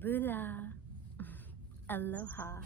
Bula, aloha,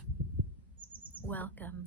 welcome.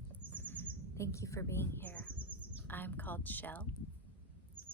Thank you for being here. I'm called Shell.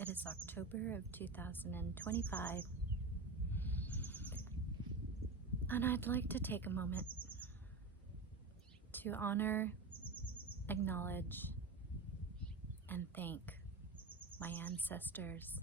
It is October of 2025, and I'd like to take a moment to honor, acknowledge, and thank my ancestors,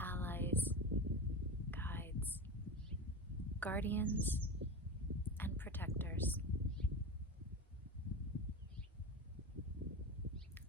allies, guides, guardians, and protectors.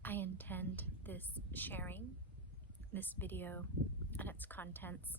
I intend this sharing, this video, and its contents,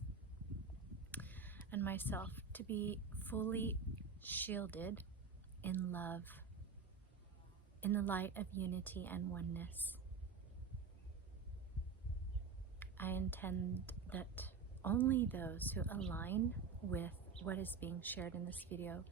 and myself to be fully shielded in love, in the light of unity and oneness. I intend that only those who align with what is being shared in this video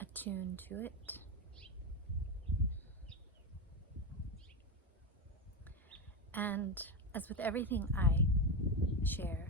attune to it. And as with everything I share,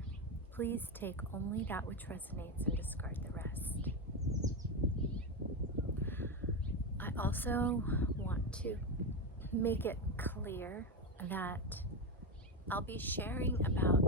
please take only that which resonates and discard the rest. I also want to make it clear that I'll be sharing about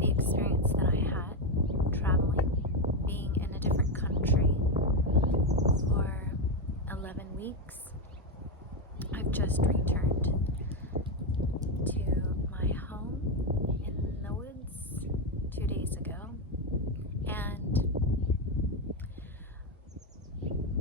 the experience that I had traveling, being in a different country for 11 weeks. I've just returned to my home in the woods 2 days ago, and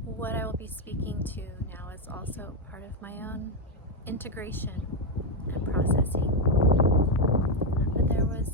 what I will be speaking to now is also part of my own integration and processing. But there was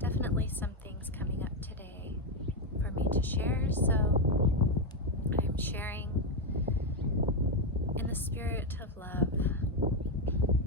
definitely some things coming up today for me to share, so I'm sharing in the spirit of love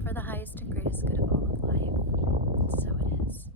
for the highest and greatest good of all of life. So it is.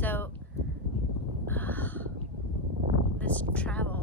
So, this travel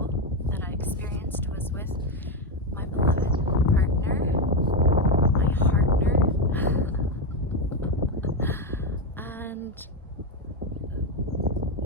that I experienced was with my beloved partner, my partner, and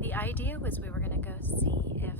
the idea was we were going to go see if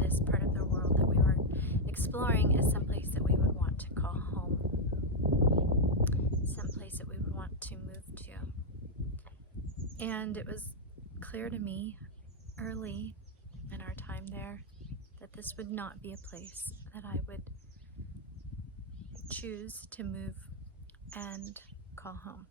this part of the world that we were exploring is someplace that we would want to call home, someplace that we would want to move to. And it was clear to me early in our time there that this would not be a place that I would choose to move and call home.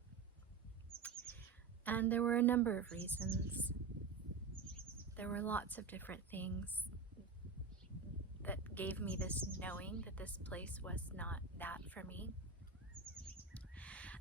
And there were a number of reasons. There were lots of different things that gave me this knowing that this place was not that for me.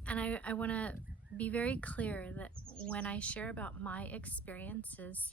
And I want to be very clear that when I share about my experiences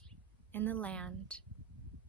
in the land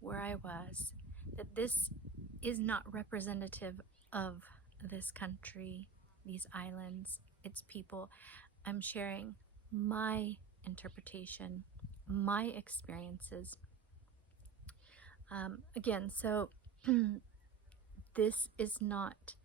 where I was, that this is not representative of this country, these islands, its people. I'm sharing my interpretation, my experiences. Again, so this is not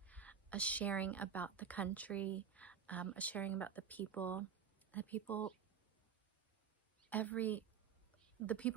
a sharing about the country, a sharing about the people. The people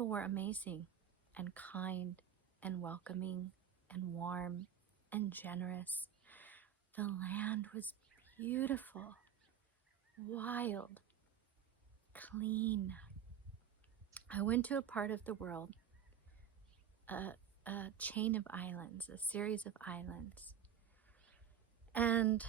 were amazing and kind and welcoming and warm and generous. The land was beautiful, wild, clean. I went to a part of the world, a chain of islands, a series of islands, and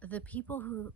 the people who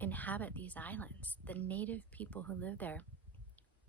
inhabit these islands, the native people who live there,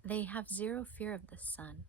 they have zero fear of the sun,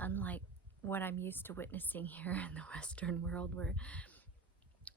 unlike what I'm used to witnessing here in the Western world, where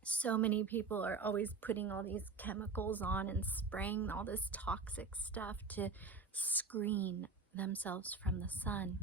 so many people are always putting all these chemicals on and spraying all this toxic stuff to screen themselves from the sun,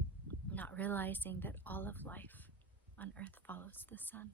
not realizing that all of life on earth follows the sun.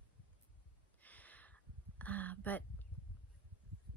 But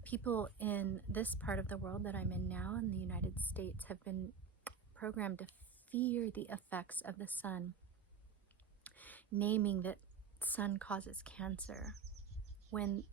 people in this part of the world that I'm in now, in the United States, have been programmed to fear the effects of the sun, naming that sun causes cancer, when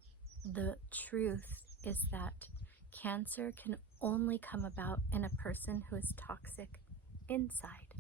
the truth is that cancer can only come about in a person who is toxic inside.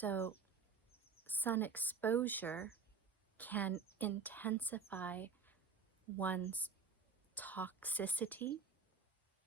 So sun exposure can intensify one's toxicity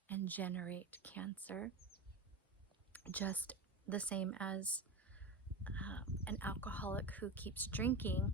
and generate cancer, just the same as an alcoholic who keeps drinking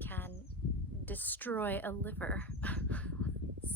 can destroy a liver.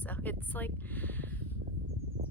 So it's like,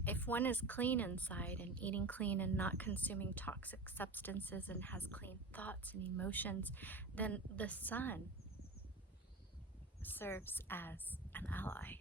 if one is clean inside and eating clean and not consuming toxic substances and has clean thoughts and emotions, then the sun serves as an ally,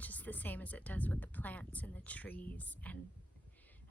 just the same as it does with the plants and the trees and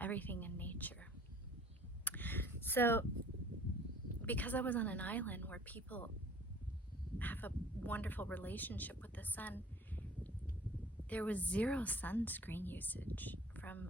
everything in nature. So because I was on an island where people have a wonderful relationship with the sun, there was zero sunscreen usage from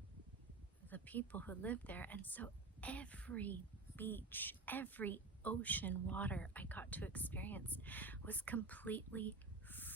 the people who lived there. And so every beach, every ocean water I got to experience was completely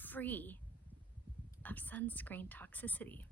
free of sunscreen toxicity.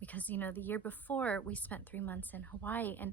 Because, you know, the year before we spent 3 months in Hawaii, and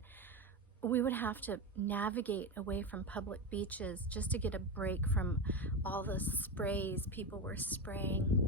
we would have to navigate away from public beaches just to get a break from all the sprays people were spraying,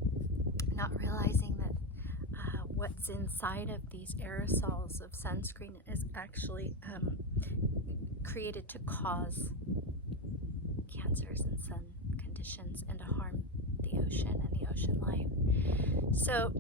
not realizing that what's inside of these aerosols of sunscreen is actually created to cause cancers and sun conditions and to harm the ocean and the ocean life. So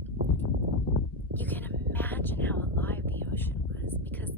you can imagine how alive the ocean was, because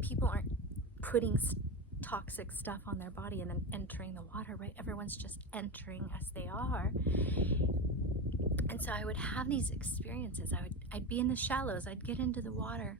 people aren't putting toxic stuff on their body and then entering the water, right? Everyone's just entering as they are. And so I would have these experiences. I'd be in the shallows, I'd get into the water,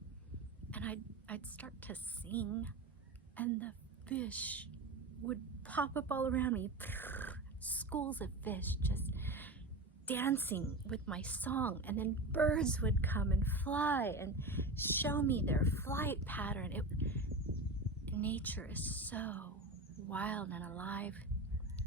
and I'd start to sing, and the fish would pop up all around me, schools of fish just dancing with my song, and then birds would come and fly and show me their flight pattern. Nature is so wild and alive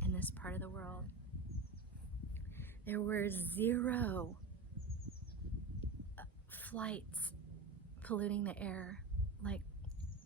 in this part of the world. There were zero flights polluting the air. Like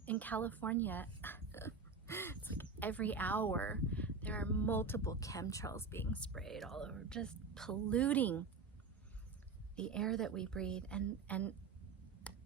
in California, it's like every hour there are multiple chemtrails being sprayed all over, just polluting the air that we breathe. And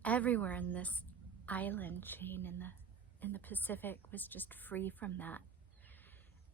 everywhere in this island chain in the Pacific was just free from that.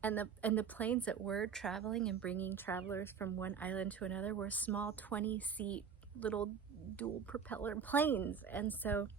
And the planes that were traveling and bringing travelers from one island to another were small 20-seat little dual propeller planes. And so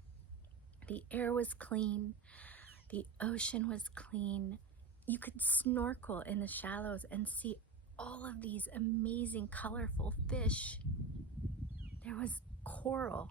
the air was clean, the ocean was clean. You could snorkel in the shallows and see all of these amazing colorful fish. There was coral,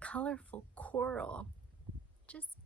colorful coral, just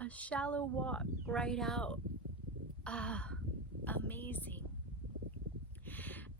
a shallow walk right out. Amazing.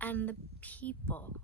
And the people,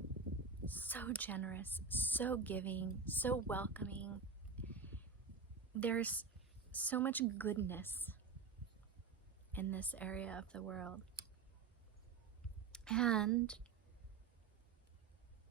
so generous, so giving, so welcoming. There's so much goodness in this area of the world. And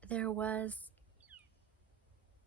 there was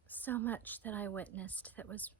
so much that I witnessed that was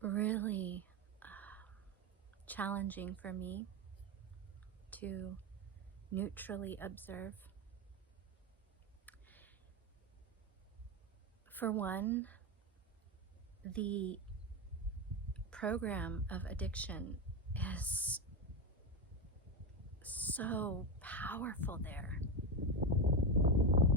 really challenging for me to neutrally observe. For one, the program of addiction is so powerful there.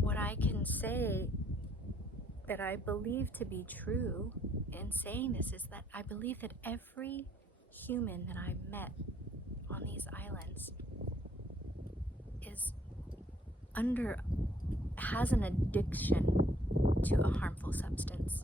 What I can say that I believe to be true in saying this is that I believe that every human that I met on these islands has an addiction to a harmful substance.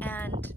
And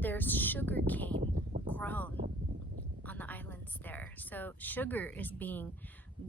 there's sugar cane grown on the islands there. So sugar is being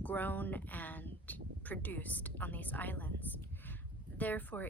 grown and produced on these islands. Therefore,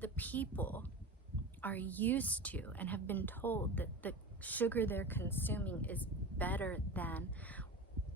the people are used to and have been told that the sugar they're consuming is better than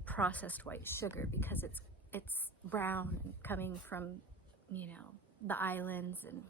processed white sugar because it's brown, coming from, the islands, and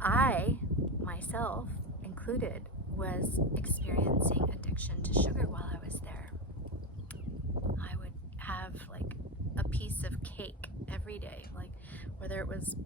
I, myself included, was experiencing addiction to sugar while I was there. I would have like a piece of cake every day, like whether it was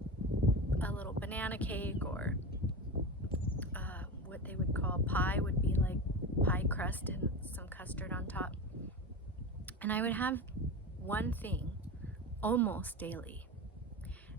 a little banana cake or what they would call pie, would be like pie crust and some custard on top. And I would have one thing almost daily.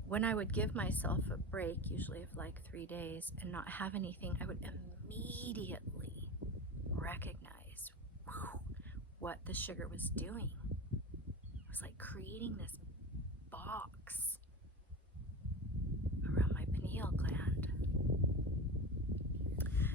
When I would give myself a break, usually of like 3 days, and not have anything, I would immediately recognize what the sugar was doing. It was like creating this box around my pineal gland.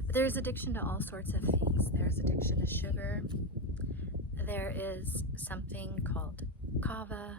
But there's addiction to all sorts of things. There's addiction to sugar. There is something called kava.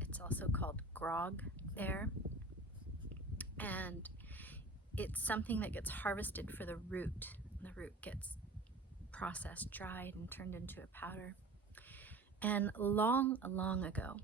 It's also called grog there. And it's something that gets harvested for the root. The root gets processed, dried, and turned into a powder. And long ago,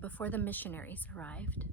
before the missionaries arrived,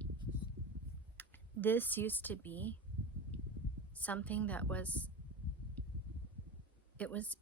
this used to be something that was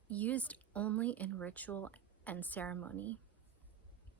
used only in ritual and ceremony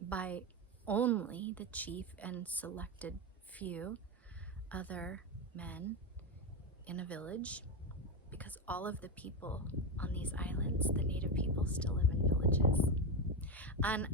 by only the chief and selected few other men in a village, because all of the people on these islands, the native people, still live in villages. And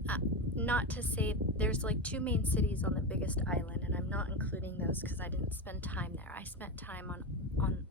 not to say, there's like 2 main cities on the biggest island, and I'm not including those because I didn't spend time there. I spent time on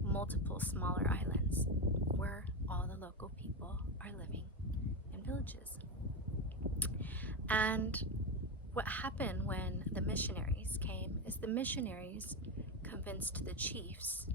multiple smaller islands where all the local people are living in villages. And what happened when the missionaries came is the missionaries convinced the chiefs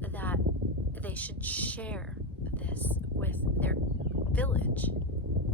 that they should share this with their village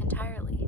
entirely.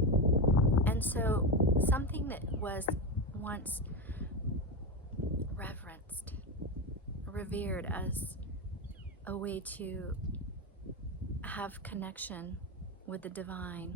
And so something that was once reverenced, revered as a way to have connection with the divine,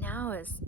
now is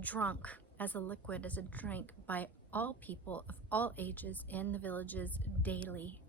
drunk as a liquid, as a drink by all people of all ages in the villages daily.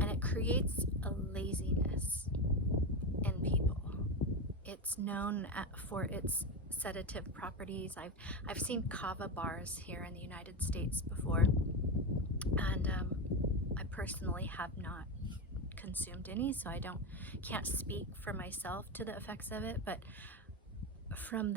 And it creates a laziness in people. It's known for its sedative properties. I've seen kava bars here in the United States before, and I personally have not consumed any, so I can't speak for myself to the effects of it, but from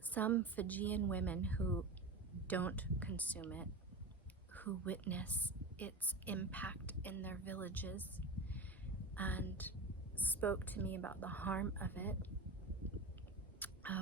some Fijian women who don't consume it, who witness its impact in their villages and spoke to me about the harm of it,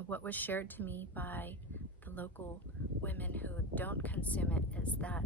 what was shared to me by the local women who don't consume it is that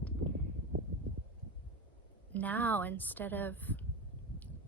now, instead of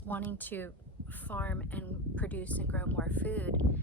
wanting to farm and produce and grow more food,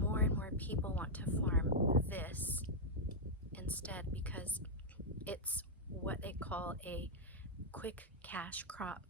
more and more people want to farm this instead, because it's what they call a quick cash crop.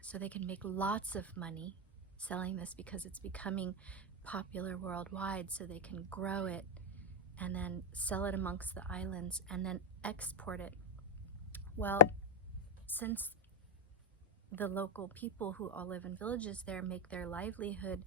So they can make lots of money selling this because it's becoming popular worldwide, so they can grow it and then sell it amongst the islands and then export it. Well, since the local people who all live in villages there make their livelihood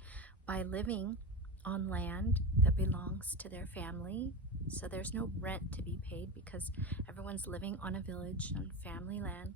by living on land that belongs to their family, so there's no rent to be paid because everyone's living on a village, on family land.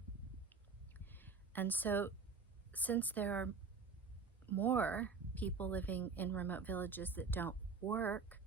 And so since there are more people living in remote villages that don't work,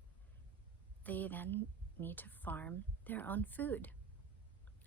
they then need to farm their own food.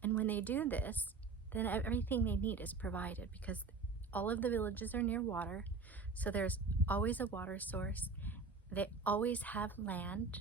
And when they do this, then everything they need is provided, because all of the villages are near water, so there's always a water source. They always have land.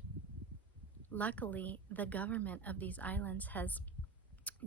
Luckily, the government of these islands has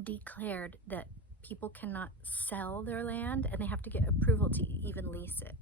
declared that people cannot sell their land, and they have to get approval to even lease it.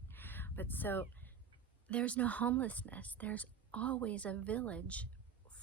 But so there's no homelessness. There's always a village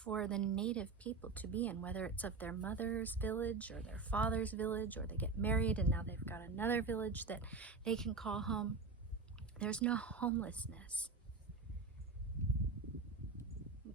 for the native people to be in, whether it's of their mother's village or their father's village, or they get married and now they've got another village that they can call home. There's no homelessness.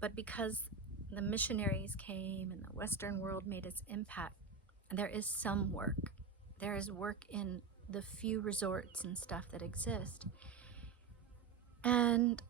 But because the missionaries came and the Western world made its impact, there is some work. There is work in the few resorts and stuff that exist. And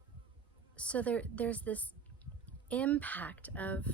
so there's this impact of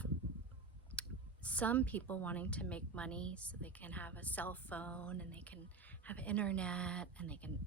some people wanting to make money so they can have a cell phone and they can have internet and they can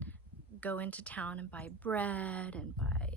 go into town and buy bread and buy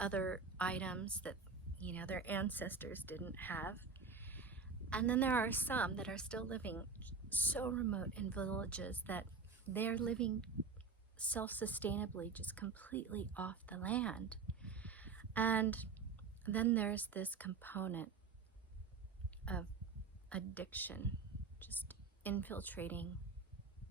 other items that, you know, their ancestors didn't have. And then there are some that are still living so remote in villages that they're living self-sustainably, just completely off the land. And then there's this component of addiction, just infiltrating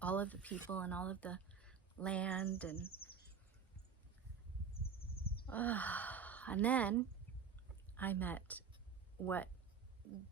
all of the people and all of the land. And then I met what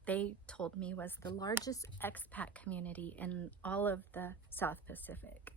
they told me was the largest expat community in all of the South Pacific,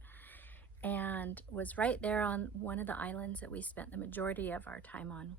and was right there on one of the islands that we spent the majority of our time on,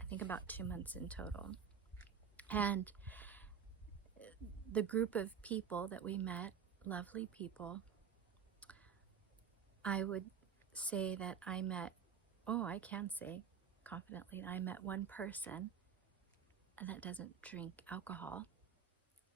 I think about 2 months in total. And the group of people that we met, lovely people, I would say that I met, I can say confidently that I met one person that doesn't drink alcohol.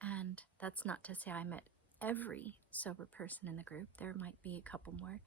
And that's not to say I met every sober person in the group. There might be a couple more.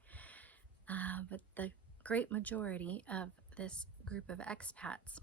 But the great majority of this group of expats,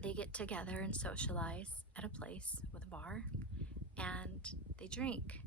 they get together and socialize at a place with a bar, and they drink.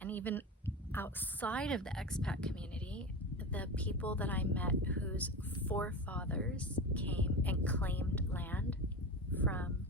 And even outside of the expat community, the people that I met whose forefathers came and claimed land from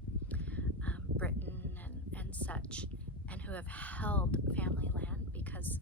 Britain and such, and who have held family land because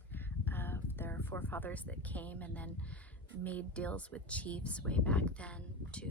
of their forefathers that came and then made deals with chiefs way back then to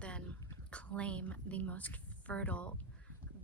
then claim the most fertile,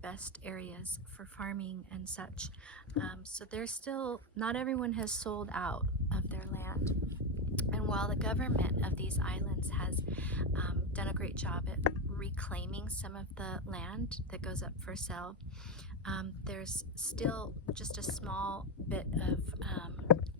best areas for farming and such. So there's still, not everyone has sold out of their land. And while the government of these islands has done a great job at reclaiming some of the land that goes up for sale, there's still just a small bit of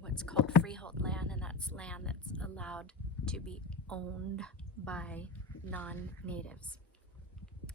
what's called freehold land, and that's land that's allowed to be owned by non-natives.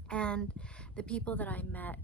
And the people that I met,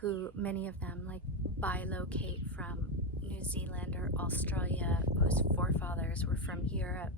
who many of them like bilocate from New Zealand or Australia, whose forefathers were from Europe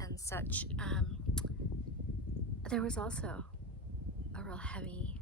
and such, there was also a real heavy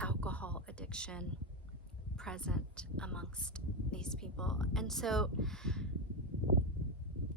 alcohol addiction present amongst these people. And so,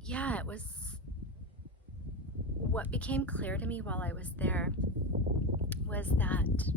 yeah, it was what became clear to me while I was there was that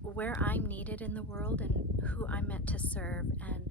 where I'm needed in the world and who I'm meant to serve and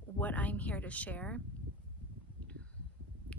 what I'm here to share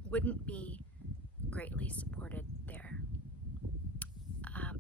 wouldn't be greatly supported there.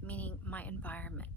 Meaning my environment,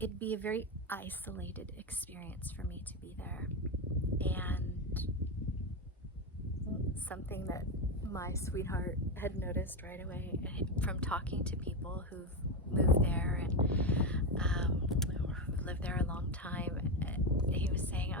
it'd be a very isolated experience for me to be there. And something that my sweetheart had noticed right away from talking to people who've moved there and lived there a long time, he was saying,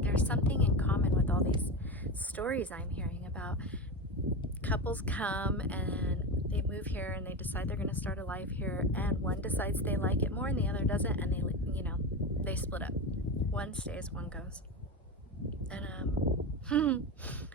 there's something in common with all these stories I'm hearing about couples come and they move here and they decide they're going to start a life here, and one decides they like it more and the other doesn't, and they split up. One stays, one goes. And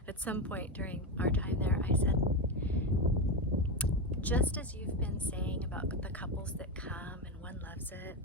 at some point during our time there, I said, just as you've been saying about the couples that come and one loves it,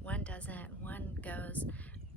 one doesn't, one goes,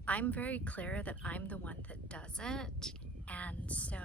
I'm very clear that I'm the one that doesn't. And so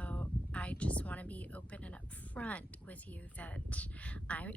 I just want to be open and upfront with you that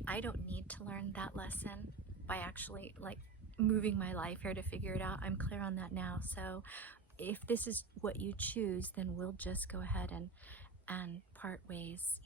I don't need to learn that lesson by actually moving my life here to figure it out. I'm clear on that now. So if this is what you choose, then we'll just go ahead and part ways,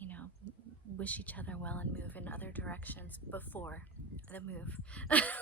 wish each other well and move in other directions before the move.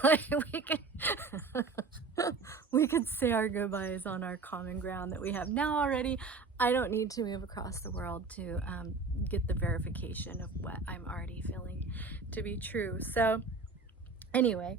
Like we could say our goodbyes on our common ground that we have now already. I don't need to move across the world to get the verification of what I'm already feeling to be true. So anyway,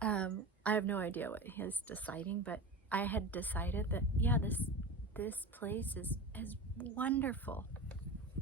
I have no idea what he's deciding, but I had decided that, yeah, this place is as wonderful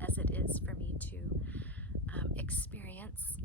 as it is for me to experience,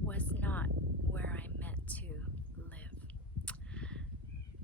was not where I meant to live.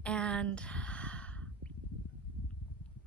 And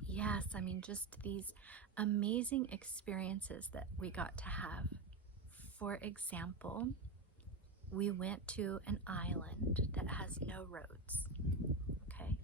yes, I mean, just these amazing experiences that we got to have. For example, we went to an island that has no roads, okay?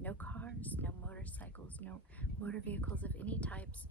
No cars, no motorcycles, no motor vehicles of any types,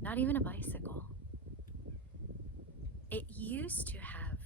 not even a bicycle. It used to have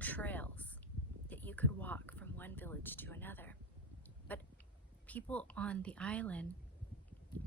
trails that you could walk from one village to another, but people on the island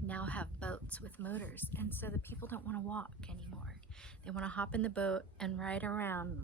now have boats with motors, and so the people don't want to walk anymore. They want to hop in the boat and ride around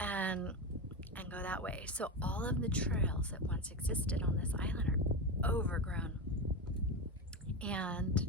and go that way. So all of the trails that once existed on this island are overgrown, and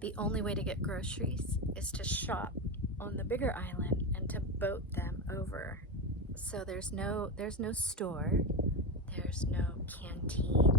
the only way to get groceries is to shop on the bigger island and to boat them over. So there's no store, there's no canteen,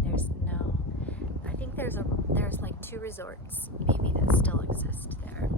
I think there's like 2 resorts maybe that still exist there.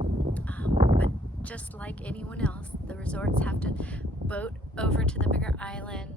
But just like anyone else, the resorts have to boat over to the bigger island,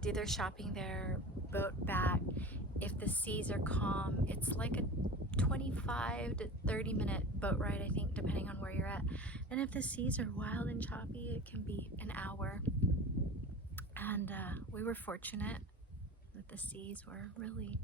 do their shopping there, boat back. If the seas are calm, it's like a 25 to 30 minute boat ride, I think, depending on where you're at. And if the seas are wild and choppy, it can be an hour. And we were fortunate that the seas were really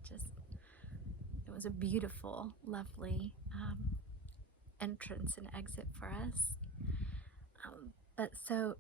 it was a beautiful, lovely entrance and exit for us. But so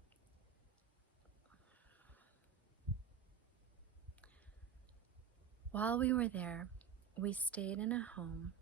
while we were there, we stayed in a home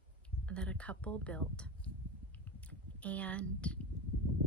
that a couple built, and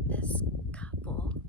this couple,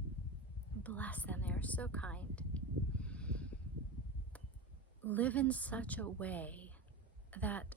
bless them, they are so kind, live in such a way that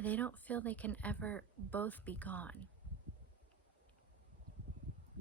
they don't feel they can ever both be gone.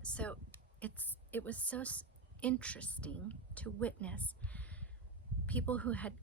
So it was so interesting to witness people who had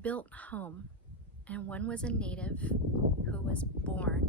built home, and one was a native who was born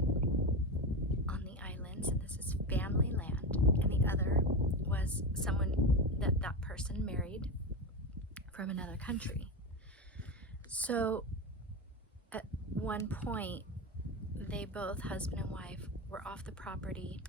on the islands, and this is family land, and the other was someone that person married from another country. So at one point, they both, husband and wife, were off the property,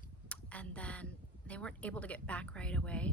and then they weren't able to get back right away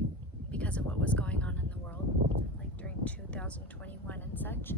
because of what was going on in the world, like during 2021 and such.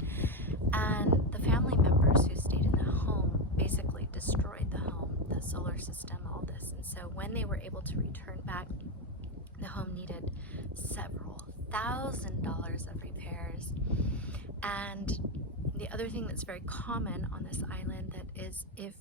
And the family members who stayed in the home basically destroyed the home, the solar system, all this. And so when they were able to return back, the home needed several $1,000s of repairs. And the other thing that's very common on this island that is, if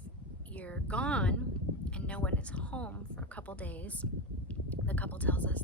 you're gone and no one is home for a couple days, the couple tells us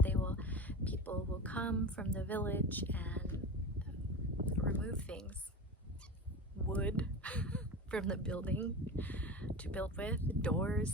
people will come from the village and remove things, wood from the building to build with, doors,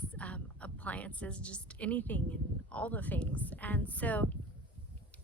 appliances, just anything and all the things. And so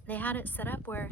they had it set up where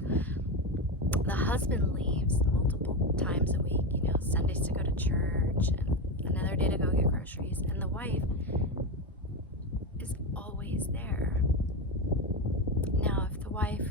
the husband leaves multiple times a week, Sundays to go to church and another day to go get groceries, and the wife is always there. Now, if the wife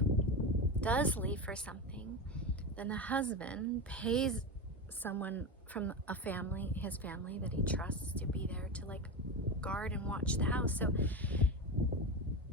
does leave for something, then the husband pays someone from his family that he trusts to be there to guard and watch the house. So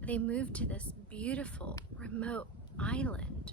they moved to this beautiful remote island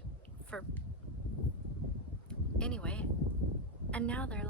and now they're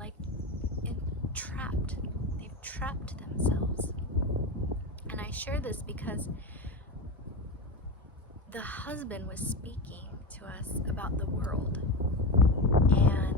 trapped. They've trapped themselves. And I share this because the husband was speaking to us about the world, and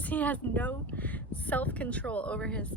since he has no self-control over his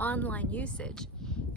online usage,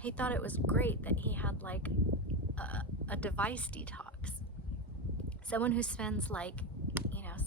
he thought it was great that he had like a device detox. Someone who spends like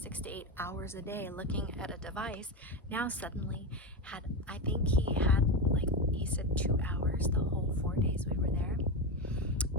6 to 8 hours a day looking at a device now suddenly had, I think he had, like he said, 2 hours the whole 4 days we were there.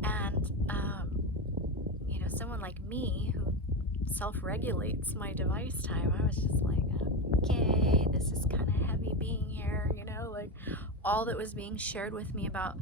And someone like me who self-regulates my device time, I was just like, okay, this is kind of heavy being here, like all that was being shared with me about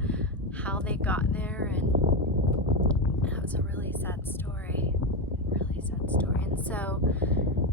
how they got there, and that was a really sad story.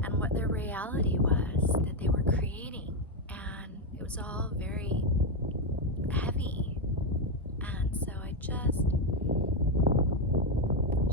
And what their reality was that they were creating, and it was all very heavy. And so I just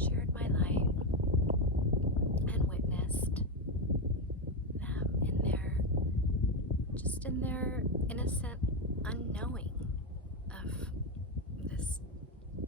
shared my light and witnessed them in their innocent unknowing of this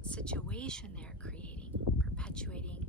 situation they're creating, perpetuating.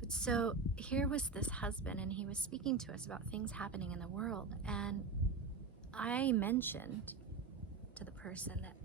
But so here was this husband, and he was speaking to us about things happening in the world, and I mentioned to the person that,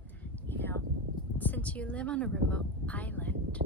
since you live on a remote island,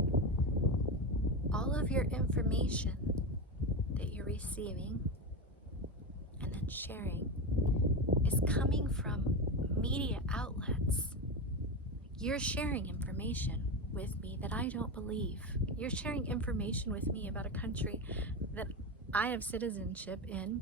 all of your information that you're receiving and then sharing is coming from media outlets. You're sharing information with me that I don't believe. You're sharing information with me about a country that I have citizenship in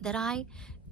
that I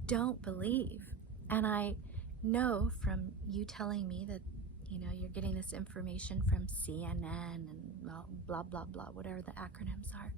don't believe. And I know from you telling me that, you're getting this information from CNN and blah, blah, blah, whatever the acronyms are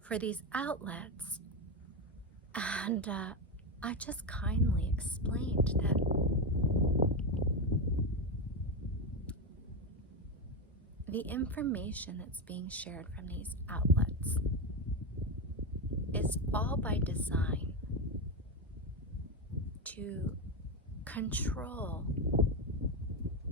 for these outlets. And I just kindly explained that the information that's being shared from these outlets is all by design to control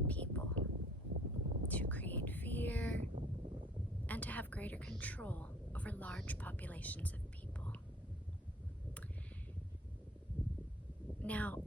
people, to create fear, and to have greater control over large populations of people. Now,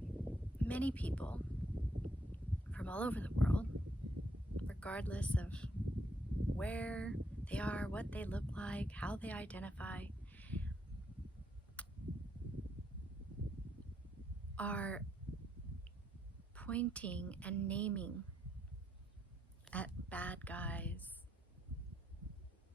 many people from all over the world, regardless of where they are, what they look like, how they identify, are pointing and naming at bad guys,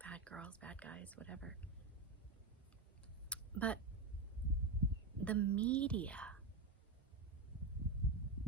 bad girls, bad guys, whatever. But the media,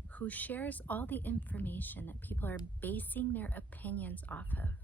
who shares all the information that people are basing their opinions off of,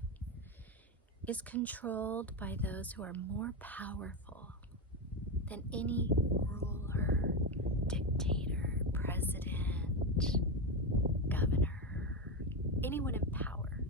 is controlled by those who are more powerful than any ruler, dictator, president, governor, anyone in power.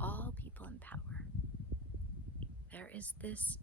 All people in power. There is this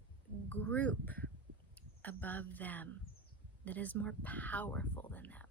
group above them that is more powerful than them.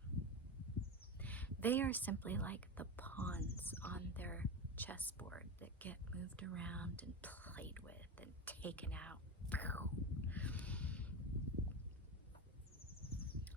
They are simply like the pawns on their chessboard that get moved around and played with and taken out.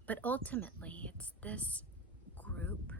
But ultimately, it's this group,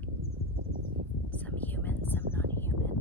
some human, some non-human,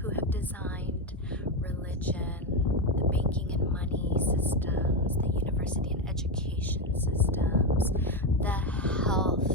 who have designed religion, the banking and money systems, the university and education systems, the health,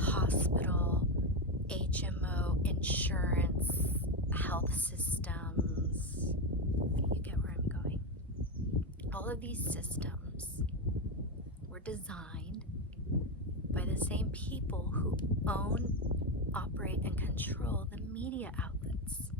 hospital, HMO, insurance, health systems. You get where I'm going. All of these systems were designed by the same people who own, operate, and control the media outlets.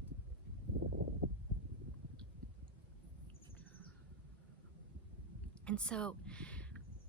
And so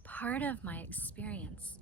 part of my experience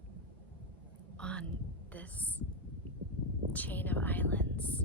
on this chain of islands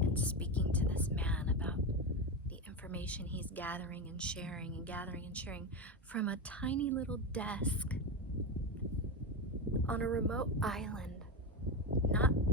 and speaking to this man about the information he's gathering and sharing from a tiny little desk on a remote island.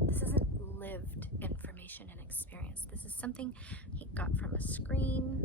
This isn't lived information and experience. This is something he got from a screen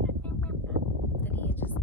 that he just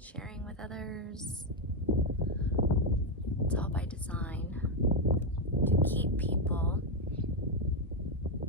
sharing with others. by design to keep people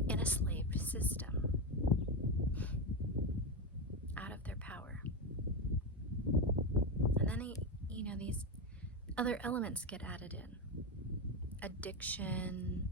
in a slave system, out of their power. And then these other elements get added in: addiction,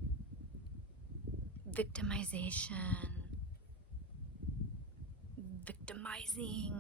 victimization, victimizing,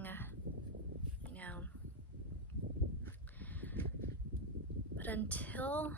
But until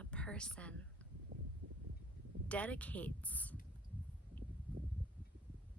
a person dedicates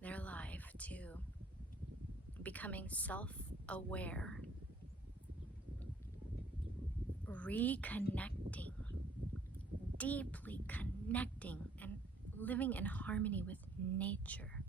their life to becoming self-aware, reconnecting, deeply connecting, and living in harmony with nature,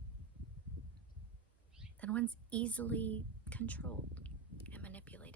then one's easily controlled and manipulated.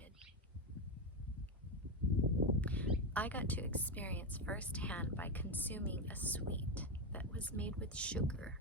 I got to experience firsthand by consuming a sweet that was made with sugar.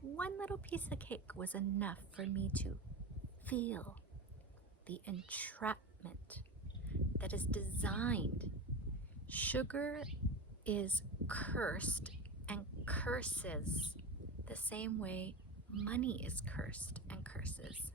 One little piece of cake was enough for me to feel the entrapment that is designed. Sugar is cursed and curses the same way money is cursed and curses.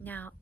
Now,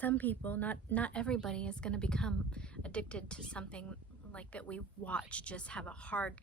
some people, not everybody, is going to become addicted to something like that we watch just have a hard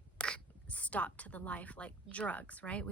stop to the life, like drugs, right?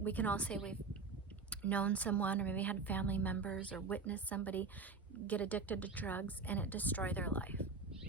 We can all say we've known someone, or maybe had family members, or witnessed somebody get addicted to drugs and it destroy their life.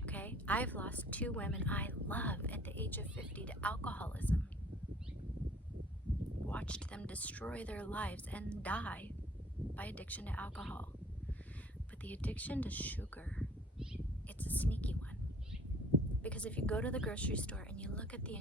Okay? I've lost 2 women I love at the age of 50 to alcoholism. Watched them destroy their lives and die by addiction to alcohol. But the addiction to sugar, it's a sneaky one. Because if you go to the grocery store and you look at the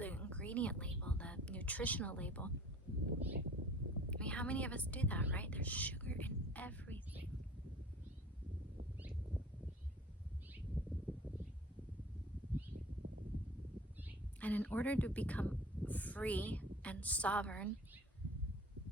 ingredient label, the nutritional label, I mean, how many of us do that, right? There's sugar in everything. And in order to become free and sovereign,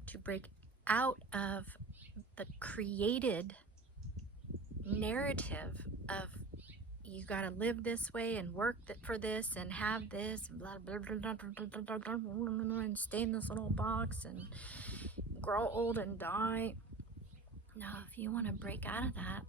to break out of the created narrative of you gotta live this way and work for this and have this and blah blah blah blah blah blah blah, and stay in this little box and grow old and die. Now, if you want to break out of that,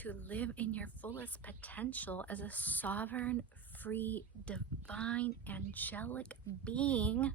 to live in your fullest potential as a sovereign, free, divine, angelic being,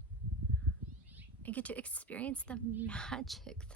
and get to experience the magic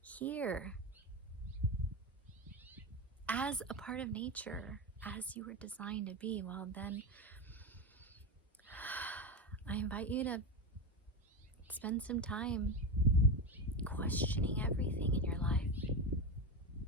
here as a part of nature, as you were designed to be, well then I invite you to spend some time questioning everything in your life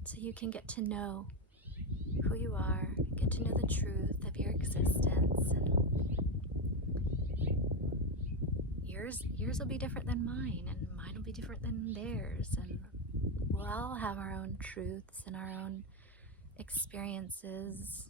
so you can get to know who you are, get to know the truth of your existence. And yours will be different than mine, and mine will be different than theirs, and we'll all have our own truths and our own experiences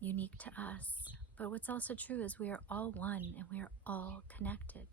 unique to us. But what's also true is we are all one and we are all connected.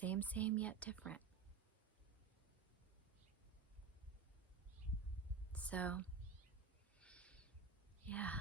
Same yet different. So, yeah,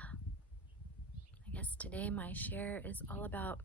I guess today my share is all about,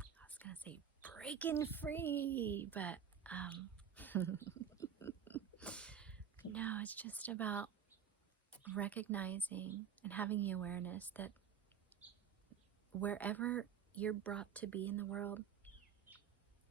I was gonna say breaking free, but no, it's just about recognizing and having the awareness that wherever you're brought to be in the world,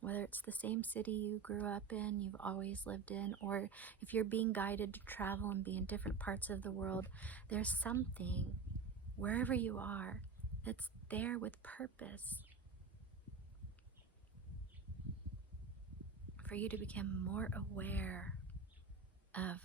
whether it's the same city you grew up in, you've always lived in, or if you're being guided to travel and be in different parts of the world, there's something, wherever you are, that's there with purpose for you to become more aware of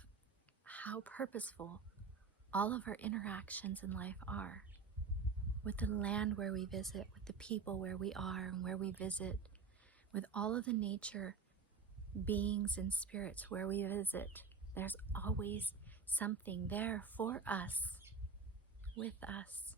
how purposeful all of our interactions in life are, with the land where we visit, with the people where we are and where we visit, with all of the nature beings and spirits where we visit, there's always something there for us, with us,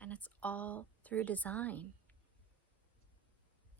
and it's all through design.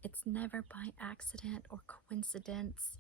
It's never by accident or coincidence.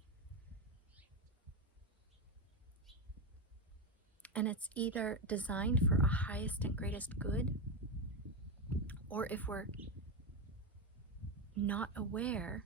And it's either designed for our highest and greatest good, or if we're not aware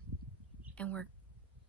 and we're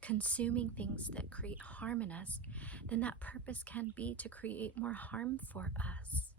consuming things that create harm in us, then that purpose can be to create more harm for us.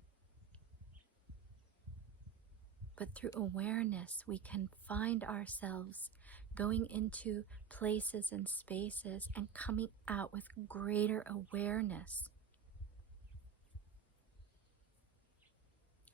But through awareness, we can find ourselves going into places and spaces and coming out with greater awareness.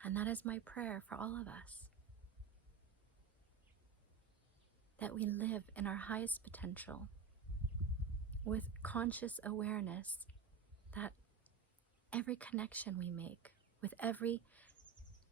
And that is my prayer for all of us, that we live in our highest potential with conscious awareness, that every connection we make with every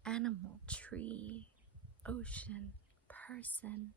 animal, tree, ocean, person,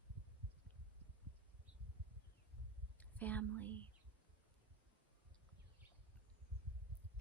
family,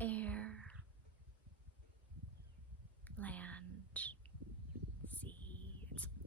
air, land, sea,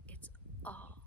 it's all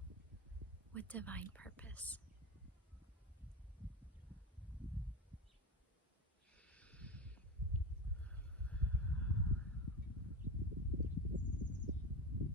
with divine purpose.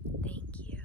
Thank you.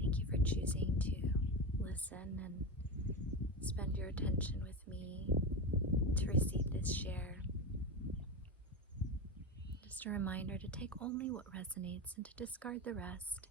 Thank you for choosing to listen and spend your attention with me to receive this share. Just a reminder to take only what resonates and to discard the rest.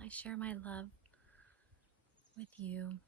I share my love with you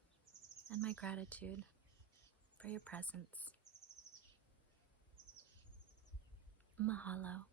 and my gratitude for your presence. Mahalo.